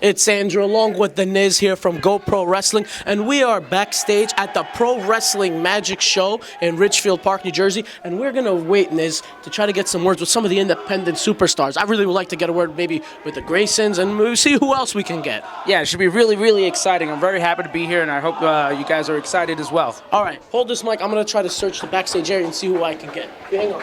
It's Andrew along with the Niz here from Go Pro Wrestling, and we are backstage at the Pro Wrestling Magic Show in Richfield Park, New Jersey, and we're going to wait, Niz, to try to get some words with some of the independent superstars. I really would like to get a word maybe with the Graysons, and we'll see who else we can get. Yeah, it should be really, really exciting. I'm very happy to be here, and I hope you guys are excited as well. All right, hold this mic. I'm going to try to search the backstage area and see who I can get. Hang on.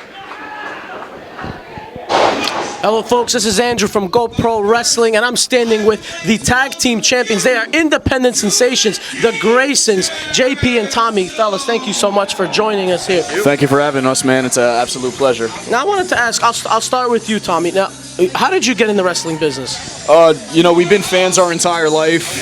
Hello, folks. This is Andrew from Go Pro Wrestling, and I'm standing with the tag team champions. They are independent sensations, the Graysons, JP and Tommy. Fellas, thank you so much for joining us here. Thank you for having us, man. It's an absolute pleasure. Now, I wanted to ask, I'll start with you, Tommy. Now, how did you get in the wrestling business? We've been fans our entire life.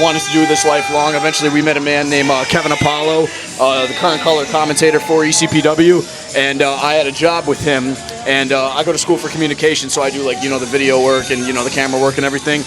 Wanted to do this lifelong. Eventually, we met a man named Kevin Apollo, the current color commentator for ECPW, and I had a job with him. And I go to school for communication, so I do the video work and the camera work and everything.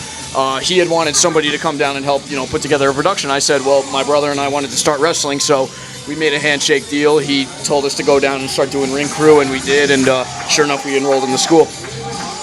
He had wanted somebody to come down and help put together a production. I said, well, my brother and I wanted to start wrestling, so we made a handshake deal. He told us to go down and start doing ring crew, and we did. And sure enough, we enrolled in the school.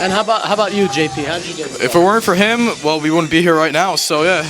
And how about you, JP? How did you get it? If it weren't for him, well, we wouldn't be here right now. So yeah,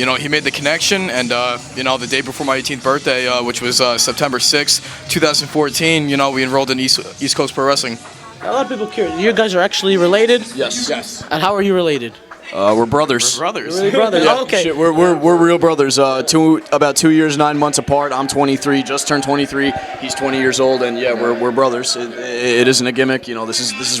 he made the connection, and the day before my 18th birthday, which was September 6th, 2014, we enrolled in East Coast Pro Wrestling. A lot of people curious. You guys are actually related? Yes. And how are you related? We're brothers. We're brothers. Really brothers? Yeah. Oh, okay. Shit, we're real brothers. About 2 years, 9 months apart. I'm 23, just turned 23. He's 20 years old, and yeah, we're brothers. It isn't a gimmick. This is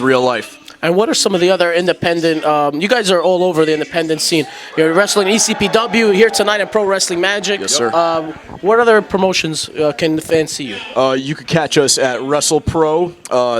real life. And what are some of the other independent, you guys are all over the independent scene. You're wrestling ECPW here tonight at Pro Wrestling Magic. Yes, sir. What other promotions can the fans see you? You could catch us at Wrestle Pro.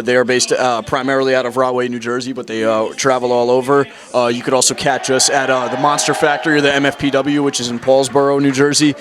They are based primarily out of Rahway, New Jersey, but they travel all over. You could also catch us at the Monster Factory, or the MFPW, which is in Paulsboro, New Jersey.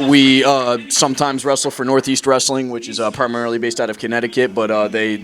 We sometimes wrestle for Northeast Wrestling, which is primarily based out of Connecticut, but they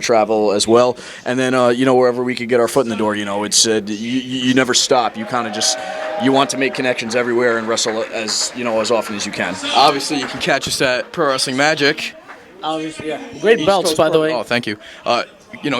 travel as well. And then wherever we could get our foot in the door, it's you never stop. You kind of just want to make connections everywhere and wrestle as often as you can. Obviously, you can catch us at Pro Wrestling Magic. Obviously, yeah. Great belts, by the way. Oh, thank you.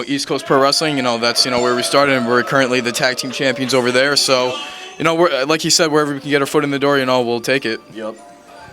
East Coast Pro Wrestling. That's where we started, and we're currently the tag team champions over there. So, we're, like you said, wherever we can get our foot in the door, we'll take it. Yep.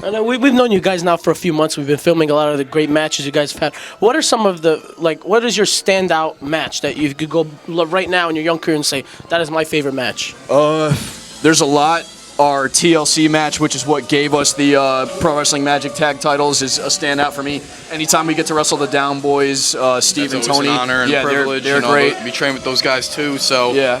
And we've known you guys now for a few months. We've been filming a lot of the great matches you guys have had. What are some of the, what is your standout match that you could go right now in your young career and say, that is my favorite match? There's a lot. Our TLC match, which is what gave us the Pro Wrestling Magic tag titles, is a standout for me. Anytime we get to wrestle the Down Boys, Steve and Tony, an honor and privilege. They're great. We train with those guys too, so yeah.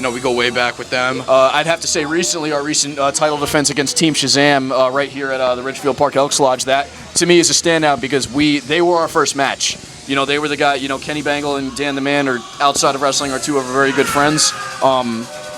We go way back with them. I'd have to say our recent title defense against Team Shazam right here at the Richfield Park Elks Lodge, that to me is a standout because they were our first match. They were the guy. Kenny Bangle and Dan the Man are outside of wrestling are two of our very good friends.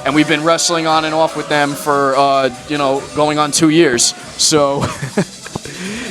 And we've been wrestling on and off with them for, going on 2 years. So,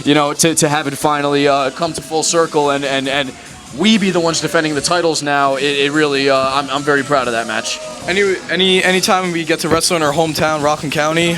to have it finally come to full circle and we be the ones defending the titles now, it really, I'm very proud of that match. Anytime we get to wrestle in our hometown, Rockland County,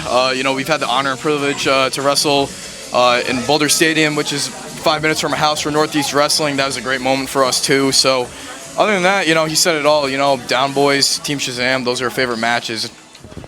we've had the honor and privilege to wrestle in Boulder Stadium, which is 5 minutes from our house for Northeast Wrestling. That was a great moment for us, too. So, other than that, he said it all. Down Boys, Team Shazam, those are our favorite matches.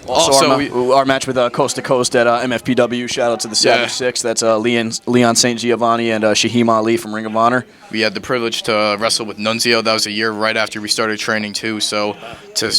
Also, our match with Coast to Coast at MFPW, shout out to the Savage Six. That's Leon St. Giovanni and Shaheem Ali from Ring of Honor. We had the privilege to wrestle with Nunzio. That was a year right after we started training, too. So to,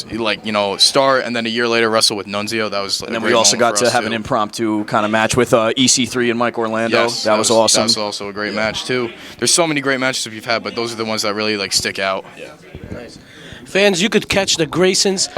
start and then a year later wrestle with Nunzio, that was And then we also got to have an impromptu kind of match with EC3 and Mike Orlando. Yes, that was awesome. That was also a great match, too. There's so many great matches we've had, but those are the ones that really stick out. Yeah. Nice. Fans, you could catch the Graysons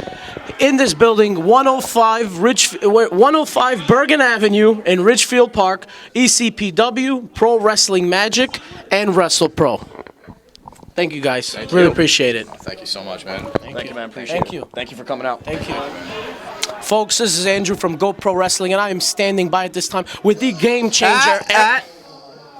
in this building, 105 Bergen Avenue in Richfield Park, ECPW, Pro Wrestling Magic, and Wrestle Pro. Thank you, guys. Really appreciate it. Thank you so much, man. Thank you, man. Appreciate it. Thank you for coming out. Thank you. Folks, this is Andrew from Go Pro Wrestling, and I am standing by at this time with the Game Changer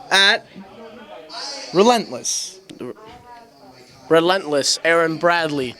At Relentless Aaron Bradley.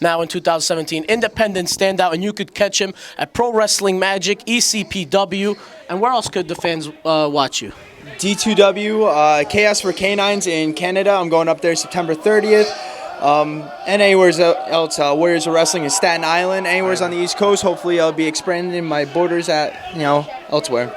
Now in 2017, independent standout, and you could catch him at Pro Wrestling Magic, ECPW, and where else could the fans watch you? D2W, Chaos for Canines in Canada. I'm going up there September 30th. And anywhere else, Warriors of Wrestling in Staten Island. Anywhere on the East Coast. Hopefully, I'll be expanding my borders elsewhere.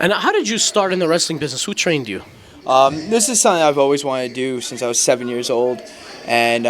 And how did you start in the wrestling business? Who trained you? This is something I've always wanted to do since I was 7 years old. And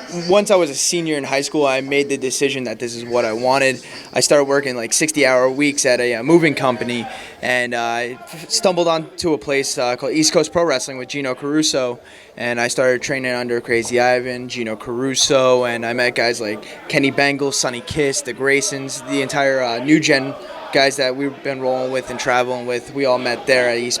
once I was a senior in high school, I made the decision that this is what I wanted. I started working like 60-hour weeks at a moving company, and I stumbled onto a place called East Coast Pro Wrestling with Gino Caruso, and I started training under Crazy Ivan, Gino Caruso, and I met guys like Kenny Bengal, Sonny Kiss, the Graysons, the entire new gen guys that we've been rolling with and traveling with. We all met there at East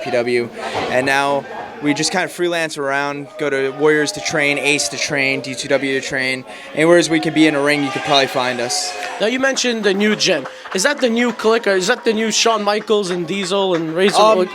PW, and now we just kind of freelance around, go to Warriors to train, Ace to train, D2W to train. Anywhere we could be in a ring, you could probably find us. Now, you mentioned the new gen. Is that the new clique, or is that the new Shawn Michaels and Diesel and Razor?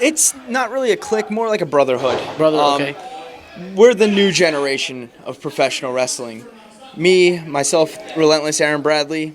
It's not really a clique, more like a brotherhood. Okay. We're the new generation of professional wrestling. Me, myself, Relentless Aaron Bradley,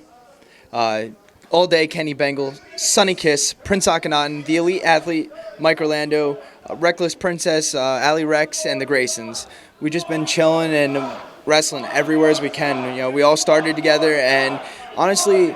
All Day Kenny Bengal, Sonny Kiss, Prince Akhenaten, the Elite Athlete, Mike Orlando, Reckless Princess, Ali Rex, and the Graysons. We've just been chilling and wrestling everywhere as we can. We all started together, and honestly,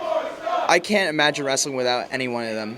I can't imagine wrestling without any one of them.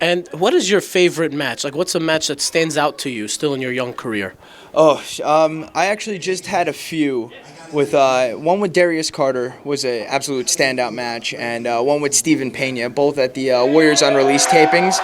And what is your favorite match? Like, what's a match that stands out to you still in your young career? I actually just had a few. With one with Darius Carter was an absolute standout match, and one with Steven Pena, both at the Warriors Unreleased tapings.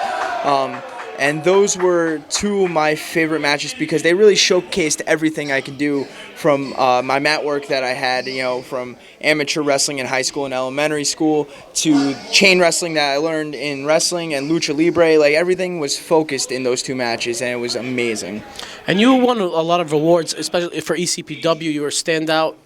And those were two of my favorite matches because they really showcased everything I could do from my mat work that I had, from amateur wrestling in high school and elementary school to chain wrestling that I learned in wrestling and lucha libre. Like, everything was focused in those two matches, and it was amazing. And you won a lot of awards, especially for ECPW. You were standout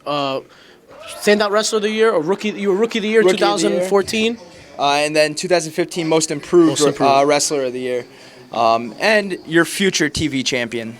wrestler of the year, or you were rookie of the year, 2014. And then 2015 most improved. Wrestler of the year. And your future TV champion.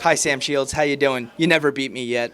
Hi, Sam Shields. How you doing? You never beat me yet.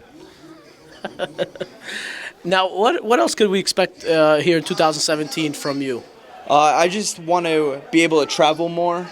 Now, what else could we expect here in 2017 from you? I just want to be able to travel more,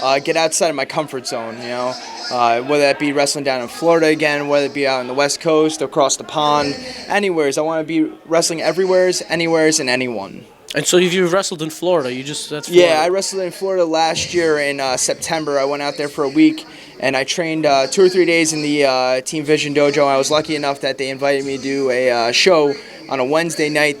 get outside of my comfort zone, whether that be wrestling down in Florida again, whether it be out on the West Coast, across the pond, anywheres. I want to be wrestling everywheres, anywheres, and anyone. And so you've wrestled in Florida. That's Florida. Yeah, I wrestled in Florida last year in September. I went out there for a week, and I trained 2 or 3 days in the Team Vision Dojo. I was lucky enough that they invited me to do a show on a Wednesday night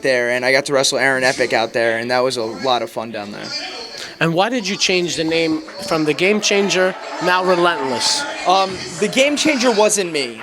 there, and I got to wrestle Aaron Epic out there, and that was a lot of fun down there. And why did you change the name from the Game Changer, now Relentless? The Game Changer wasn't me.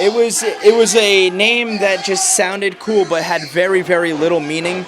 It was a name that just sounded cool, but had very, very little meaning.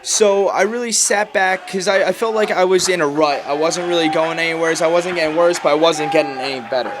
So I really sat back because I felt like I was in a rut. I wasn't really going anywhere. I wasn't getting worse, but I wasn't getting any better.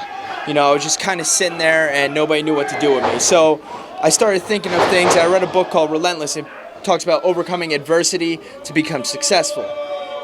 I was just kind of sitting there and nobody knew what to do with me. So I started thinking of things. I read a book called Relentless. It talks about overcoming adversity to become successful.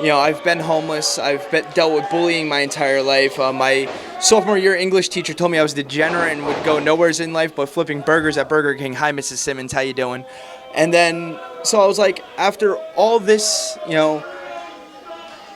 I've been homeless. I've dealt with bullying my entire life. My sophomore year English teacher told me I was degenerate and would go nowheres in life but flipping burgers at Burger King. Hi, Mrs. Simmons. How you doing? And then, so I was like, after all this,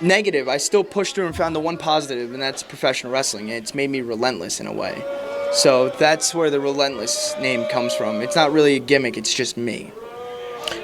negative, I still pushed through and found the one positive, and that's professional wrestling. It's made me relentless in a way. So that's where the Relentless name comes from. It's not really a gimmick, it's just me.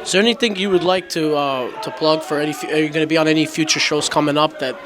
Is there anything you would like to plug for any? Are you going to be on any future shows coming up that?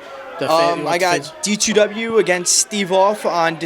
I got D2W against Steve Off on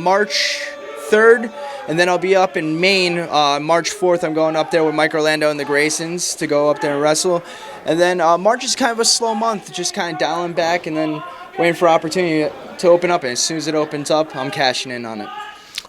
March 3rd, and then I'll be up in Maine March 4th. I'm going up there with Mike Orlando and the Graysons to go up there and wrestle. And then March is kind of a slow month, just kind of dialing back and then waiting for opportunity to open up. And as soon as it opens up, I'm cashing in on it.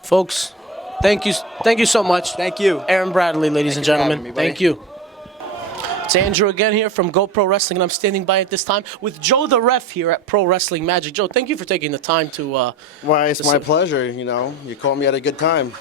Folks, thank you so much. Thank you. Aaron Bradley, ladies and gentlemen. Me, thank you. It's Andrew again here from GoPro Wrestling, and I'm standing by at this time with Joe the Ref here at Pro Wrestling Magic. Joe, thank you for taking the time to... Well, it's my pleasure, You caught me at a good time.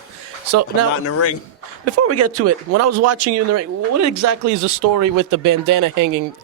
So I'm now, not in the ring. Before we get to it, when I was watching you in the ring, what exactly is the story with the bandana hanging?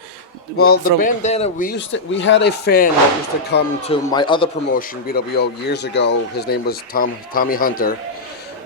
Well, the bandana, we had a fan that used to come to my other promotion, BWO, years ago. His name was Tommy Hunter.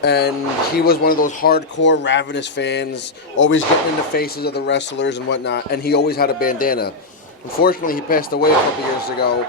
And he was one of those hardcore, ravenous fans, always getting in the faces of the wrestlers and whatnot, and he always had a bandana. Unfortunately, he passed away a couple years ago,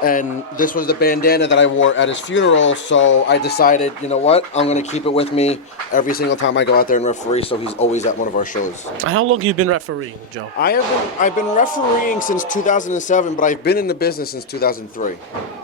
And this was the bandana that I wore at his funeral, so I decided, you know what, I'm going to keep it with me every single time I go out there and referee, so he's always at one of our shows. How long have you been refereeing, Joe? I've been refereeing since 2007, but I've been in the business since 2003.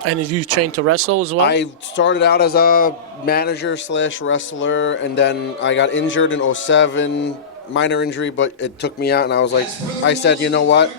And have you trained to wrestle as well? I started out as a manager / wrestler, and then I got injured in 07, minor injury, but it took me out, and I said, you know what?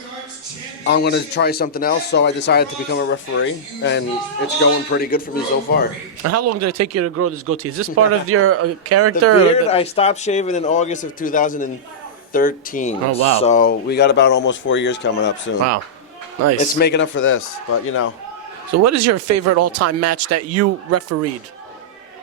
I'm going to try something else, so I decided to become a referee, and it's going pretty good for me so far. And how long did it take you to grow this goatee? Is this part of your character? The beard, I stopped shaving in August of 2013. Oh, wow. So we got about almost 4 years coming up soon. Wow. Nice. It's making up for this, but you know. So what is your favorite all-time match that you refereed?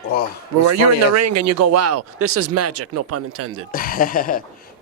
Oh, Where you're in the ring and you go, wow, this is magic, no pun intended.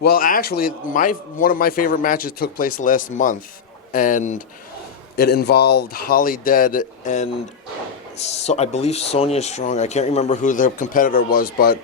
Well, actually, one of my favorite matches took place last month, and it involved Holly Dead and I believe Sonia Strong. I can't remember who the competitor was, but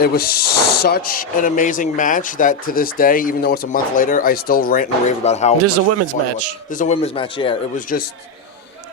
it was such an amazing match that to this day, even though it's a month later, I still rant and rave about how This is a much women's fun it match. was. This is a women's match, yeah. It was just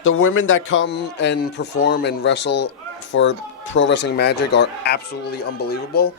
the women that come and perform and wrestle for Pro Wrestling Magic are absolutely unbelievable.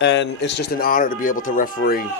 And it's just an honor to be able to referee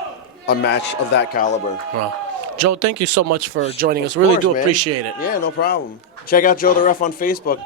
a match of that caliber. Wow. Joe, thank you so much for joining us. Really do man. appreciate it. Yeah, no problem. Check out Joe the Ref on Facebook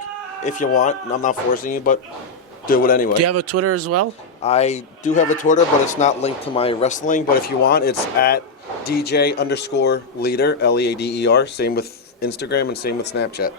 if you want. I'm not forcing you, but do it anyway. Do you have a Twitter as well? I do have a Twitter, but it's not linked to my wrestling. But if you want, it's at DJ_leader, LEADER. Same with Instagram and same with Snapchat.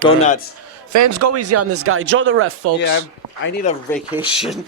Go nuts. Fans, go easy on this guy. Joe the Ref, folks. Yeah, I need a vacation.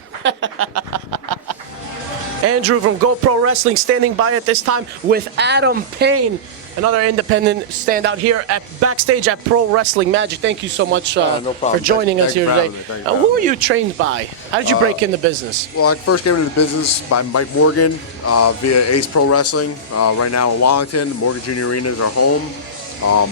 Andrew from GoPro Wrestling standing by at this time with Adam Payne, another independent standout here at backstage at Pro Wrestling Magic. Thank you so much no problem. for joining us here today. Who are you trained by? How did you break into business? Well, I first came into the business by Mike Morgan via Ace Pro Wrestling. Right now in Wallington, the Morgan Junior Arena is our home.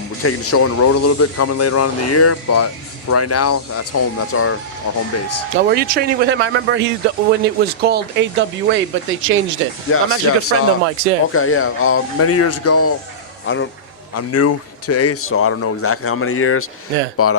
We're taking the show on the road a little bit coming later on in the year, but for right now, that's home. That's our home base. Now, were you training with him? I remember when it was called AWA, but they changed it. Yes, I'm actually a good friend of Mike's, yeah. Okay, yeah. Many years ago, I'm new to Ace, so I don't know exactly how many years. Yeah. But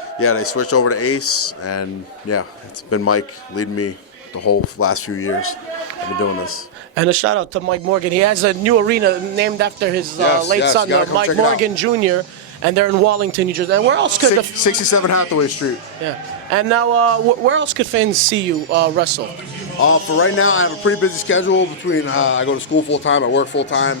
yeah, they switched over to Ace, and yeah, it's been Mike leading me the whole last few years. I've been doing this. And a shout out to Mike Morgan. He has a new arena named after his late son, you gotta come Mike check it out. Morgan Jr., and they're in Wallington, New Jersey. And where else could 67 Hathaway Street. yeah? And now, where else could fans see you wrestle? For right now, I have a pretty busy schedule between I go to school full time, I work full time,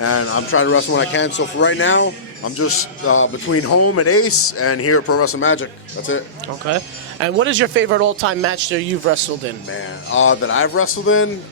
and I'm trying to wrestle when I can. So for right now, I'm just between home at Ace and here at Pro Wrestling Magic. That's it. Okay. And what is your favorite all-time match that you've wrestled in? Man, that I've wrestled in.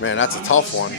Man, that's a tough one.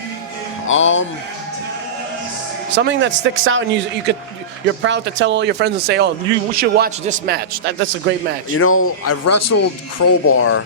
Something that sticks out and you're proud to tell all your friends and say, oh, we should watch this match. That's a great match. You know, I've wrestled Crowbar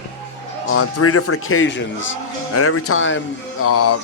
on 3 different occasions, and every time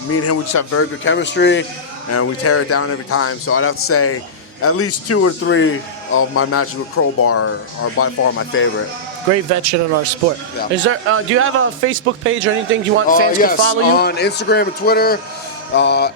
me and him would just have very good chemistry, and we tear it down every time. So I'd have to say at least 2 or 3 of my matches with Crowbar are by far my favorite. Great veteran in our sport. Yeah. Is there? Do you have a Facebook page or anything? Do you want fans to follow you? On Instagram and Twitter,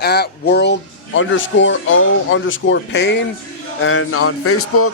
at world_o_Payne, and on Facebook,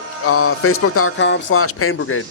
facebook.com/Payne Brigade.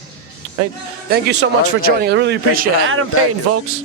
Right. Thank you so much for joining. I really appreciate it. Adam Payne, folks.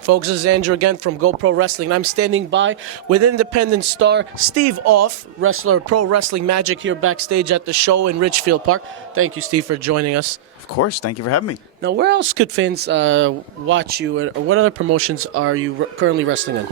Folks, this is Andrew again from GoPro Wrestling. I'm standing by with independent star Steve Off, wrestler of Pro Wrestling Magic, here backstage at the show in Richfield Park. Thank you, Steve, for joining us. Of course. Thank you for having me. Now, where else could fans watch you, or what other promotions are you currently wrestling in?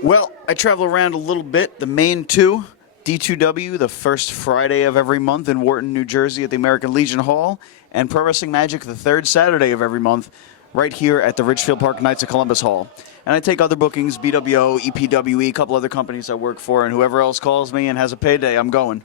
Well, I travel around a little bit. The main 2, D2W, the first Friday of every month in Wharton, New Jersey at the American Legion Hall, and Pro Wrestling Magic the 3rd Saturday of every month right here at the Richfield Park Knights of Columbus Hall. And I take other bookings, BWO, EPWE, a couple other companies I work for, and whoever else calls me and has a payday, I'm going.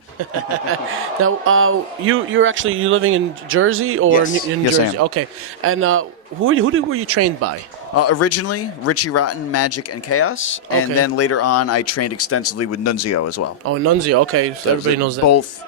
Now, you're living in Jersey or Yes. in Yes, I Jersey? am. Okay. And who were you trained by? Originally, Richie Rotten, Magic, and Chaos, and Okay. then later on I trained extensively with Nunzio as well. Oh, Nunzio. Okay, so everybody knows that. Both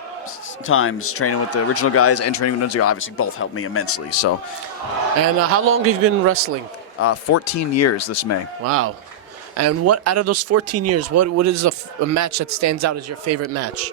times training with the original guys and training with Nunzio obviously both helped me immensely. So, And how long have you been wrestling? 14 years this May. Wow. And what out of those 14 years, what is a match that stands out as your favorite match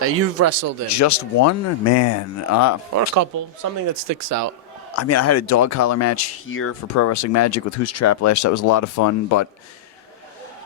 that you've wrestled in? Just one? Man. Or a couple, something that sticks out. I mean, I had a dog collar match here for Pro Wrestling Magic with Who's Trap Lash. That was a lot of fun, but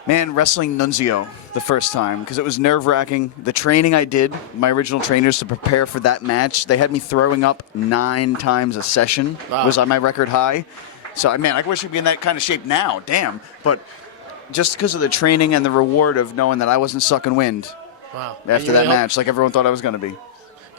man, wrestling Nunzio the first time, because it was nerve-wracking. The training I did, my original trainers to prepare for that match, they had me throwing up 9 times a session. Wow. Was on my record high. So, man, I wish I'd be in that kind of shape now. Damn. But just because of the training and the reward of knowing that I wasn't sucking wind after that match, like everyone thought I was going to be.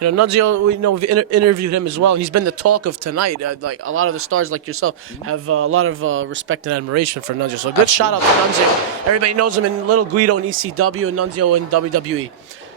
You know, Nunzio, we've interviewed him as well, and he's been the talk of tonight. Like a lot of the stars, like yourself, have a lot of respect and admiration for Nunzio. So good shout out to Nunzio. Everybody knows him in Little Guido in ECW and Nunzio in WWE.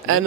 And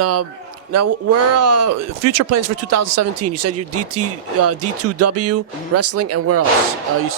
now we're future plans for 2017. You said you're D2W wrestling, and where else?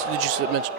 Did you mention?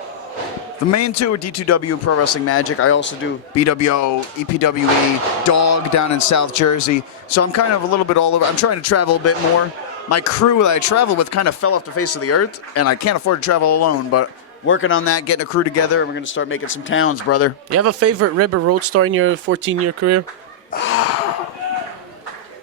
The main two are D2W and Pro Wrestling Magic. I also do BWO, EPWE, Dog down in South Jersey. So I'm kind of a little bit all over. I'm trying to travel a bit more. My crew that I travel with kind of fell off the face of the earth, and I can't afford to travel alone, but working on that, getting a crew together, and we're going to start making some towns, brother. You have a favorite rib or road star in your 14-year career?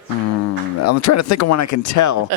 I'm trying to think of one I can tell.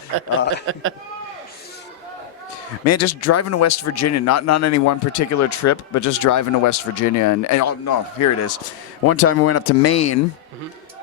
Man, just driving to West Virginia, not any one particular trip, but just driving to West Virginia. And oh, no, here it is. One time we went up to Maine.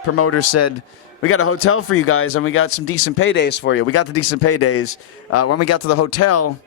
Promoter said, we got a hotel for you guys, and we got some decent paydays for you. We got the decent paydays. When we got to the hotel,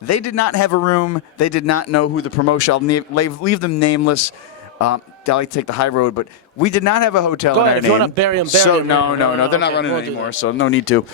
they did not have a room. They did not know who the promotion, I'll leave them nameless. I'll take the high road, but we did not have a hotel in our name. If you want to bury them, bury them. No, they're not running anymore, so no need to.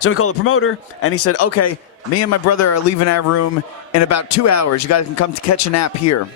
So we called the promoter, and he said, okay, me and my brother are leaving our room in about 2 hours. You guys can come to catch a nap here.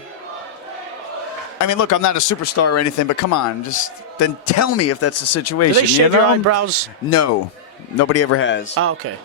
I mean, look, I'm not a superstar or anything, but come on, just then tell me if that's the situation. Do they shave your eyebrows? No. Nobody ever has. Oh, okay.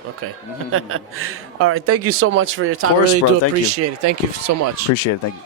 All right, thank you so much for your time. Of course, I really bro, do appreciate it. Thank you so much. Appreciate it. Thank you.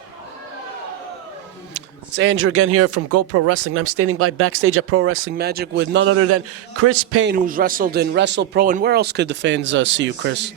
It's Andrew again here from GoPro Wrestling. I'm standing by backstage at Pro Wrestling Magic with none other than Chris Payne, who's wrestled in Wrestle Pro. And where else could the fans see you, Chris?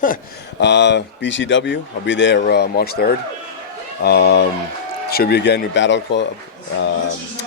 BCW. I'll be there March 3rd. Should be again with Battle Club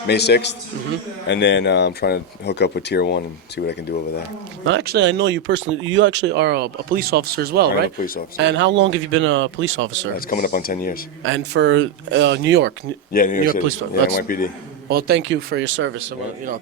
May 6th. And then I'm trying to hook up with Tier 1 and see what I can do over there. Well, actually, I know you personally. You actually are a police officer as well, I'm right? a police officer. And how long have you been a police officer? It's coming up on 10 years. And for New York? Yeah, New York City. Police. Yeah, NYPD. Well, thank you for your service.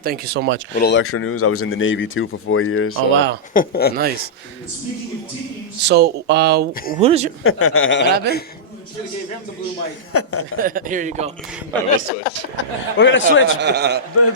Thank you so much. Little extra news. I was in the Navy, too, for 4 years. Oh, wow. Nice. So, what is your... What happened? Should have gave him the blue mic. Here you go. We'll switch. We're going to switch.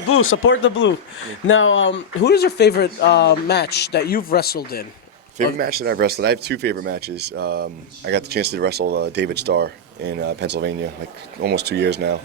Blue, support the blue. Now, who is your favorite match that you've wrestled in? Favorite match that I've wrestled? I have 2 favorite matches. I got the chance to wrestle David Starr in Pennsylvania, like almost 2 years now.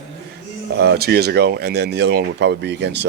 2 years ago, and then the other one would probably be against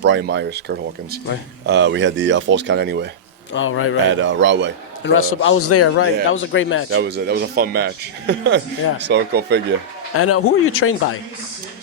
Brian Myers, Kurt Hawkins. Right. We had the Falls Count Anyway. Oh, right. At Rahway. And I was there, right? Yeah, that was a great match. That was a fun match. Yeah. So go figure. And who are you trained by?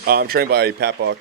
I'm trained by Pat Buck,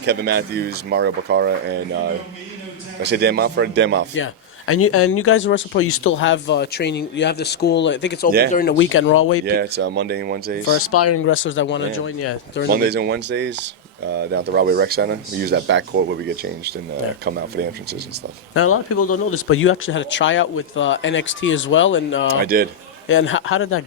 Kevin Matthews, Mario Baccara, and I say Dan Moff or Dan Moff. Yeah. And you guys at Wrestle Pro, you still have training. You have the school. I think it's open during the weekend, Rahway. Yeah, it's Monday and Wednesdays. For aspiring wrestlers that want to join, during Mondays and Wednesdays. Down at the Rahway Rec Center. We use that back court where we get changed and come out for the entrances and stuff. Now, a lot of people don't know this, but you actually had a tryout with NXT as well. And I did. Yeah, and how did that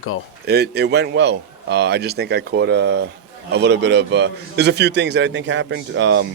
go? It went well. I just think I caught a little bit of... there's a few things that I think happened.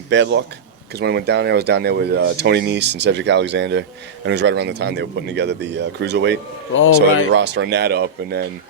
Bad luck. Because when I went down there, I was down there with Tony Nese and Cedric Alexander. And it was right around the time they were putting together the Cruiserweight. Oh, so right. they were rostering that up. And then...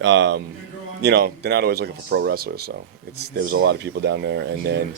they're not always looking for pro wrestlers, so there was a lot of people down there, and then,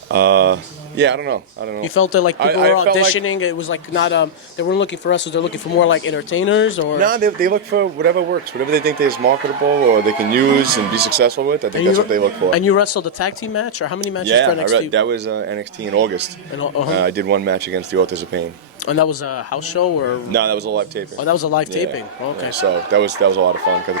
I don't know. You felt that like people were auditioning. It was like not they weren't looking for wrestlers. They're looking for more like entertainers, or no, they look for whatever works, whatever they think is marketable or they can use and be successful with. I think that's what they look for. And you wrestled a tag team match, or how many matches for NXT? That was NXT in August. I did one match against the Authors of Pain. And that was a house show, or no? That was a live taping. Oh, that was a live taping. Okay. Yeah, so that was a lot of fun. Got the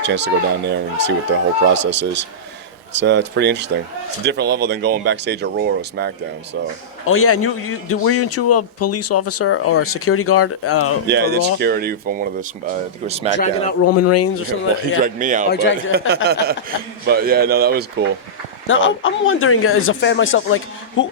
chance to go down there and see what the whole process is. It's pretty interesting. It's a different level than going backstage at Raw or SmackDown. So. Oh yeah, and were you into a police officer or a security guard? Yeah, I did Raw? security from one of the, I think it was SmackDown. Dragging out Roman Reigns or something. Well, like he that? dragged me out. Oh, he but, dragged you. but yeah, no, that was cool. Now, I'm wondering, as a fan myself, like,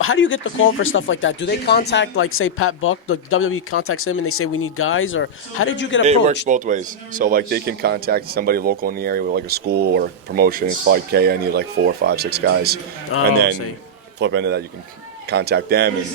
how do you get the call for stuff like that? Do they contact, like, say, Pat Buck, the WWE contacts him and they say, we need guys? Or how did you get approached? It works both ways. So, like, they can contact somebody local in the area with, like, a school or promotion. It's like, okay, I need, like, 4, 5, 6 guys. And then flip into that, you can contact them and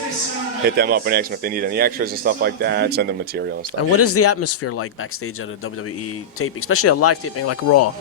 hit them up and ask them if they need any extras and stuff like that, send them material and stuff. And what is the atmosphere like backstage at a WWE taping, especially a live taping like Raw?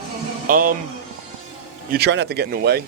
You try not to get in the way.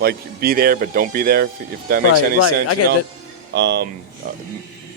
Like, be there, but don't be there, if that makes any sense. I get it.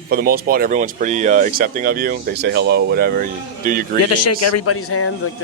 For the most part, everyone's pretty accepting of you. They say hello, whatever. You do your greetings. You have to shake everybody's hand. Like,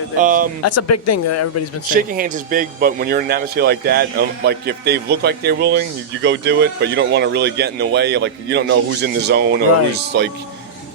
that's a big thing that everybody's been saying. Shaking hands is big, but when you're in an atmosphere like that, like if they look like they're willing, you go do it, but you don't want to really get in the way. Like, you don't know who's in the zone or who's, like,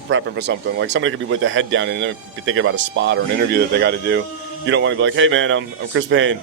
prepping for something. Like, somebody could be with their head down and be thinking about a spot or an interview that they got to do. You don't want to be like, hey, man, I'm Chris Payne.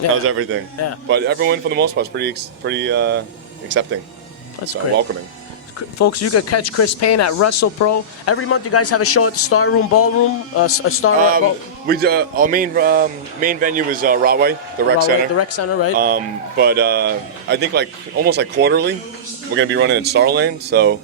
How's everything? Yeah. But everyone, for the most part, is pretty accepting. That's great. Welcoming. Folks, you can catch Chris Payne at WrestlePro. Every month you guys have a show at the Star Room Ballroom. We do, our main venue is Rahway, the Rec Center. The Rec Center, right? But I think almost like quarterly, we're going to be running at Star Lane, so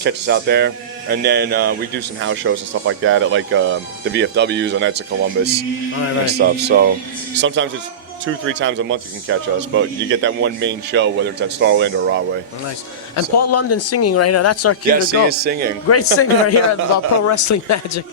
catch us out there. And then we do some house shows and stuff like that at like the VFWs or Knights of Columbus and stuff. So sometimes it's 2-3 times a month you can catch us, but you get that one main show, whether it's at Starland or Rahway. Oh, nice. And Paul London singing right now. That's our cue to go. Yes, he is singing. Great singer right here at Pro Wrestling Magic.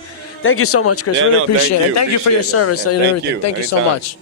Thank you so much, Chris. Really appreciate it. And thank you for your service and everything. Thank you so much.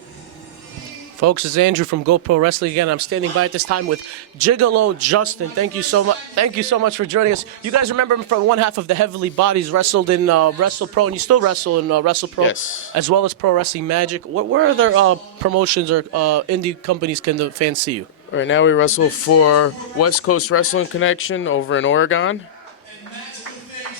Folks, it's Andrew from GoPro Wrestling again. I'm standing by at this time with Gigolo Justin. Thank you so much. Thank you so much for joining us. You guys remember him from one half of the Heavenly Bodies, wrestled in WrestlePro, and you still wrestle in WrestlePro, as well as Pro Wrestling Magic. What other promotions or indie companies can the fans see you? Right now we wrestle for West Coast Wrestling Connection over in Oregon.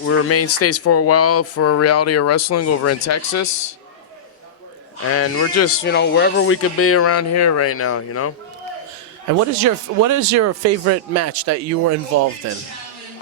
We were mainstays for a while for Reality of Wrestling over in Texas. And we're just, wherever we could be around here right now, And what is your favorite match that you were involved in?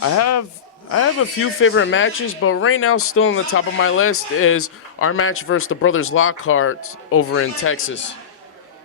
I have a few favorite matches, but right now still on the top of my list is our match versus the Brothers Lockhart over in Texas.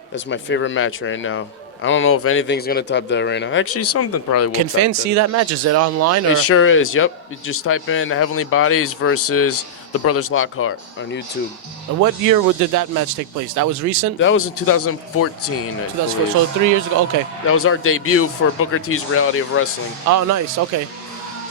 That's my favorite match right now. I don't know if anything's going to top that right now. Actually, something probably will. Can fans see that match? Is it online? Or? It sure is, yep. You just type in the Heavenly Bodies versus the Brothers Lockhart on YouTube. And what year did that match take place? That was recent? That was in 2014. 2014, so 3 years ago? Okay. That was our debut for Booker T's Reality of Wrestling. Oh, nice. Okay.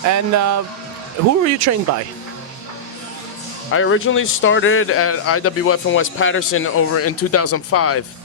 And who were you trained by? I originally started at IWF in West Patterson over in 2005.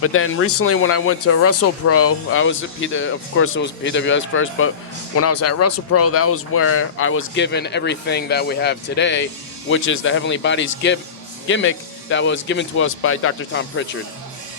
But then recently when I went to WrestlePro, I was at of course it was PWS first, but when I was at WrestlePro, that was where I was given everything that we have today, which is the Heavenly Bodies gimmick that was given to us by Dr. Tom Pritchard.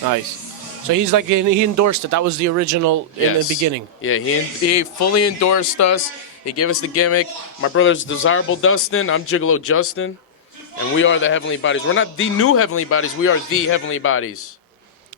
Nice. So he endorsed it. That was the original in the beginning. Yeah, he fully endorsed us. He gave us the gimmick. My brother's Desirable Dustin. I'm Gigolo Justin. And we are the Heavenly Bodies. We're not the new Heavenly Bodies. We are the Heavenly Bodies.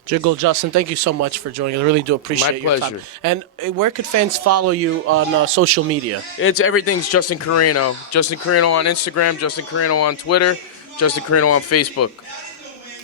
Gigolo Justin, thank you so much for joining us. I really do appreciate your time. My pleasure. And where could fans follow you on social media? Everything's Justin Corino. Justin Corino on Instagram, Justin Corino on Twitter, Justin Corino on Facebook.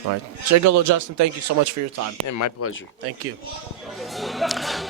All right. Gigolo Justin, thank you so much for your time. And my pleasure. Thank you.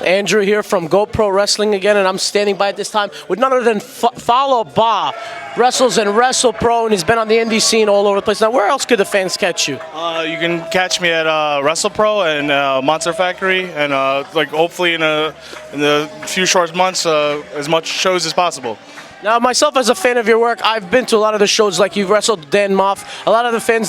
Andrew here from GoPro Wrestling again, and I'm standing by at this time with none other than Fallah Bah. Wrestles in WrestlePro, and he's been on the indie scene all over the place. Now, where else could the fans catch you? You can catch me at WrestlePro and Monster Factory, and hopefully in the few short months, as much shows as possible. Now, myself as a fan of your work, I've been to a lot of the shows, like you've wrestled Dan Moff. A lot of the fans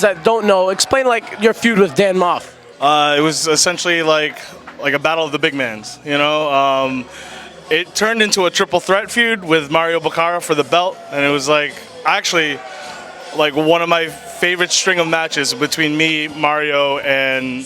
that don't know, explain your feud with Dan Moff. It was essentially like a battle of the big mans, It turned into a triple threat feud with Mario Baccara for the belt, and it was actually one of my favorite string of matches between me, Mario, and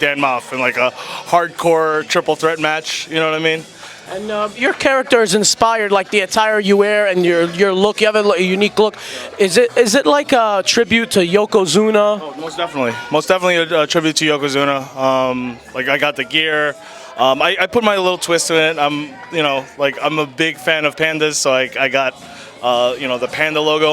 Dan Moff, in a hardcore triple threat match. You know what I mean? And your character is inspired, like the attire you wear and your look. You have a unique look. Is it like a tribute to Yokozuna? Oh, most definitely a tribute to Yokozuna. Like I got the gear. I put my little twist to it. I'm a big fan of pandas, so I got the panda logo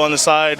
on the side.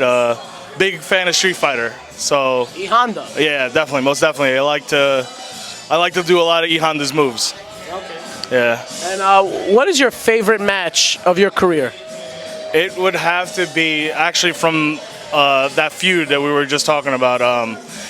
Big fan of Street Fighter. So E Honda. Yeah, definitely, most definitely. I like to do a lot of E Honda's moves. Okay. Yeah. And what is your favorite match of your career? It would have to be actually from that feud that we were just talking about.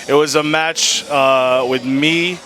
It was a match with me,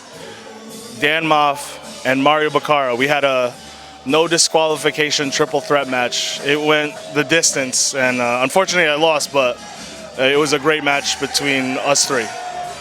Dan Moff, and Mario Baccara. We had a no disqualification triple threat match. It went the distance, and unfortunately I lost, but it was a great match between us three.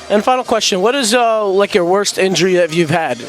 And final question, what is like your worst injury that you've had?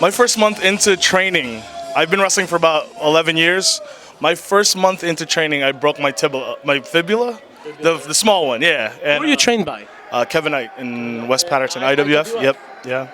My first month into training, I've been wrestling for about 11 years. My first month into training, I broke my fibula, the small one, yeah. And, who are you trained by? Kevin Knight in West Patterson, IWF. Yep, yeah.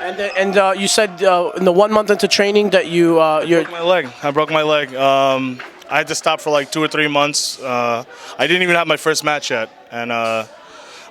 And you said in the 1 month into training that you broke my leg. I broke my leg. I had to stop for like 2 or 3 months. I didn't even have my first match yet, and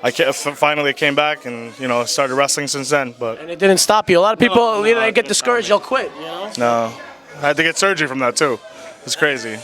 I finally came back and started wrestling since then. But and it didn't stop you. A lot of people, they get discouraged, they'll quit. No, I had to get surgery from that too. It's crazy.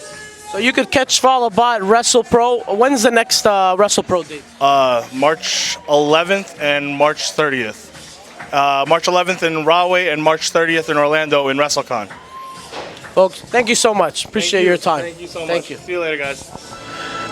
So you could catch Fallah Bah at Wrestle Pro. When's the next Wrestle Pro date? March 11th and March 30th. March 11th in Rahway and March 30th in Orlando in WrestleCon. Folks, thank you so much. Appreciate your time. Thank you so much. Thank you. See you later, guys.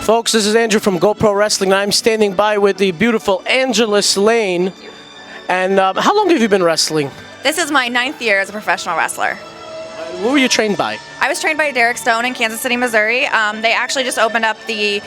Folks, this is Andrew from GoPro Wrestling, and I'm standing by with the beautiful Angelus Layne. And how long have you been wrestling? This is my 9th year as a professional wrestler. Who were you trained by? I was trained by Derek Stone in Kansas City, Missouri. They actually just opened up the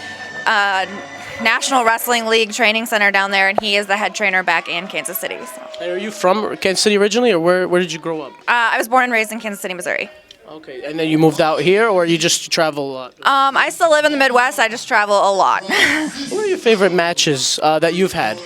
National Wrestling League Training Center down there, and he is the head trainer back in Kansas City. So. And are you from Kansas City originally, or where did you grow up? I was born and raised in Kansas City, Missouri. Okay, and then you moved out here, or you just travel a lot? I still live in the Midwest. I just travel a lot. What are your favorite matches that you've had?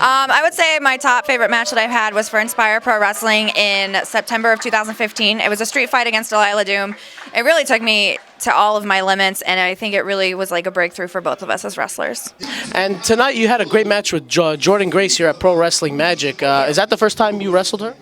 I would say my top favorite match that I've had was for Inspire Pro Wrestling in September of 2015. It was a street fight against Delilah Doom. It really took me to all of my limits, and I think it really was like a breakthrough for both of us as wrestlers. And tonight you had a great match with Jordan Grace here at Pro Wrestling Magic. Is that the first time you wrestled her?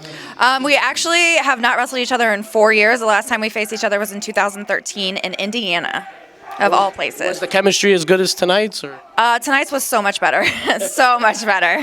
We actually have not wrestled each other in 4 years. The last time we faced each other was in 2013 in Indiana, of all places. Was the chemistry as good as tonight's? Or? Tonight's was so much better. So much better.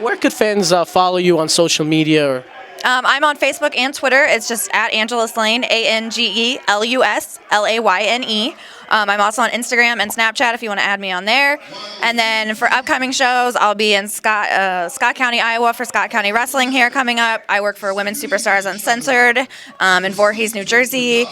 Where could fans follow you on social media? Or? I'm on Facebook and Twitter. It's just at Angelus Layne, ANGELUS LAYNE. I'm also on Instagram and Snapchat if you want to add me on there. And then for upcoming shows, I'll be in Scott County, Iowa for Scott County Wrestling here coming up. I work for Women's Superstars Uncensored in Voorhees, New Jersey.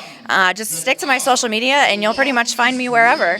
Just stick to my social media and you'll pretty much find me wherever.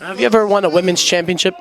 Have you ever won a women's championship?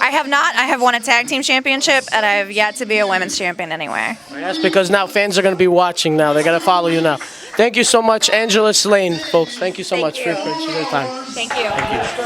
I have not. I have won a tag team championship, and I have yet to be a women's champion anyway. That's because now fans are going to be watching now. They're going to follow you now. Thank you so much, Angelus Layne, folks. Thank you so much for your time. Thank you.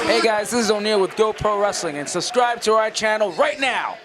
Hey, guys, this is O'Neal with GoPro Wrestling, and subscribe to our channel right now.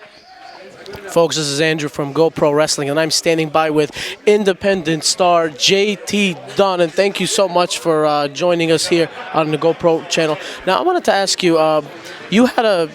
Folks, this is Andrew from GoPro Wrestling, and I'm standing by with independent star JT Dunn. And thank you so much for joining us here on the GoPro channel. Now, I wanted to ask you, you had a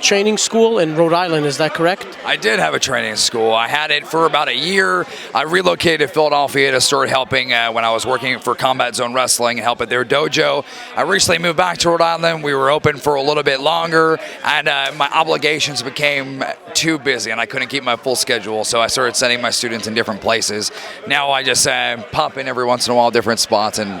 training school in Rhode Island, is that correct? I did have a training school. I had it for about a year. I relocated to Philadelphia to start helping when I was working for Combat Zone Wrestling and help at their dojo. I recently moved back to Rhode Island. We were open for a little bit longer, and my obligations became too busy, and I couldn't keep my full schedule, so I started sending my students in different places. Now I just pop in every once in a while, different spots, and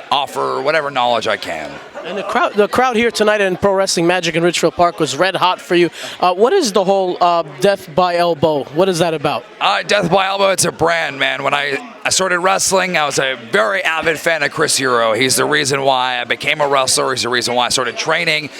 offer whatever knowledge I can. And the crowd here tonight in Pro Wrestling Magic in Richfield Park was red hot for you. What is the whole Death by Elbow? What is that about? Death by Elbow, it's a brand, man. When I started wrestling, I was a very avid fan of Chris Hero. He's the reason why I became a wrestler. He's the reason why I started training.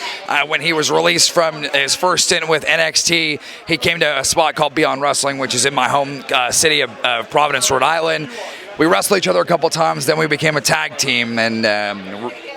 When he was released from his first stint with NXT, he came to a spot called Beyond Wrestling, which is in my home city of Providence, Rhode Island. We wrestled each other a couple times, then we became a tag team, and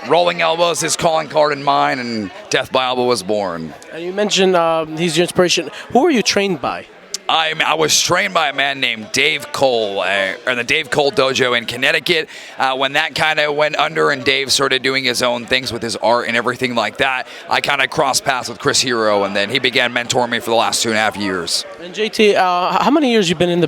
Rolling Elbows, his calling card and mine, and Death by Elbow was born. And you mentioned he's your inspiration. Who are you trained by? I was trained by a man named Dave Cole, or the Dave Cole Dojo in Connecticut. When that kind of went under and Dave started doing his own things with his art and everything like that, I kind of crossed paths with Chris Hero, and then he began mentoring me for the last 2.5 years. And JT, how many years you been in the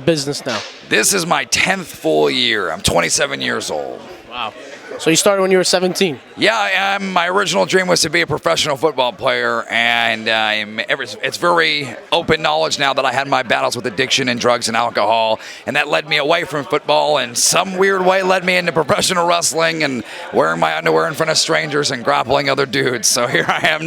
business now? This is my 10th full year. I'm 27 years old. Wow. So you started when you were 17? Yeah, my original dream was to be a professional football player, and it's very open knowledge now that I had my battles with addiction and drugs and alcohol, and that led me away from football, and some weird way led me into professional wrestling and wearing my underwear in front of strangers and grappling other dudes. So here I am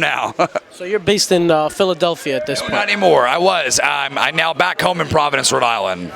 now. So you're based in Philadelphia at this point? Not anymore. I was. I'm now back home in Providence, Rhode Island.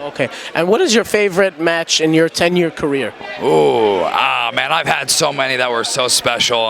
Okay. And what is your favorite match in your 10-year career? Ooh, man, I've had so many that were so special.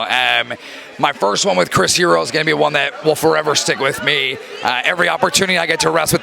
My first one with Chris Hero is going to be one that will forever stick with me. Every opportunity I get to wrestle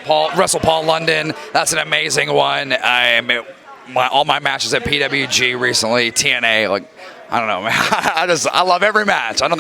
Paul London, that's an amazing one. All my matches at PWG recently, TNA, like, I don't know, man. I love every match. I don't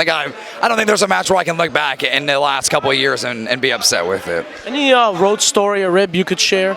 think there's a match where I can look back in the last couple of years and be upset with it. Any road story or rib you could share?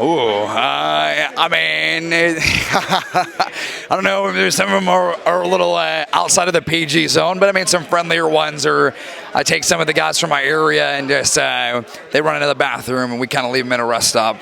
Ooh, I mean, I don't know. Some of them are a little outside of the PG zone, but I mean, some friendlier ones. Or I take some of the guys from my area and just they run into the bathroom, and we kind of leave them in a rest stop.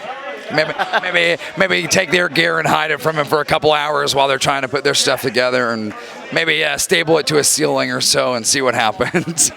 Maybe take their gear and hide it from them for a couple hours while they're trying to put their stuff together, and maybe stable it to a ceiling or so and see what happens.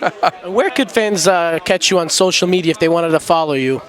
Where could fans catch you on social media if they wanted to follow you?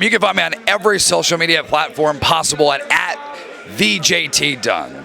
You can find me on every social media platform possible at the JT Dunn.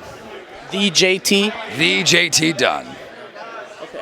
The JT? The JT Dunn.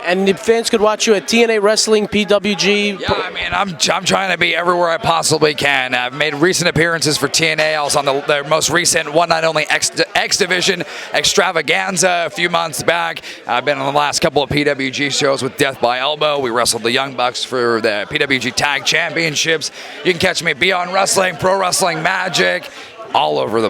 And the fans could watch you at TNA Wrestling, PWG. Yeah, I mean, I'm trying to be everywhere I possibly can. I've made recent appearances for TNA. I was on the most recent One Night Only X Division Extravaganza a few months back. I've been on the last couple of PWG shows with Death by Elbow. We wrestled the Young Bucks for the PWG Tag Championships. You can catch me at Beyond Wrestling, Pro Wrestling Magic, all over the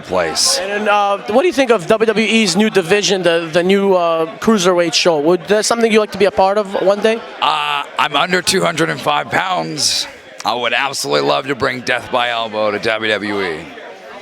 place. And what do you think of WWE's new division, the new Cruiserweight show? Would that something you'd like to be a part of one day? I'm under 205 pounds. I would absolutely love to bring Death by Elbow to WWE.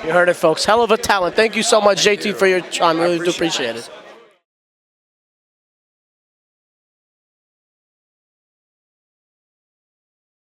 You heard it, folks. Hell of a talent. Thank you so much, JT, for your time. Really do appreciate it.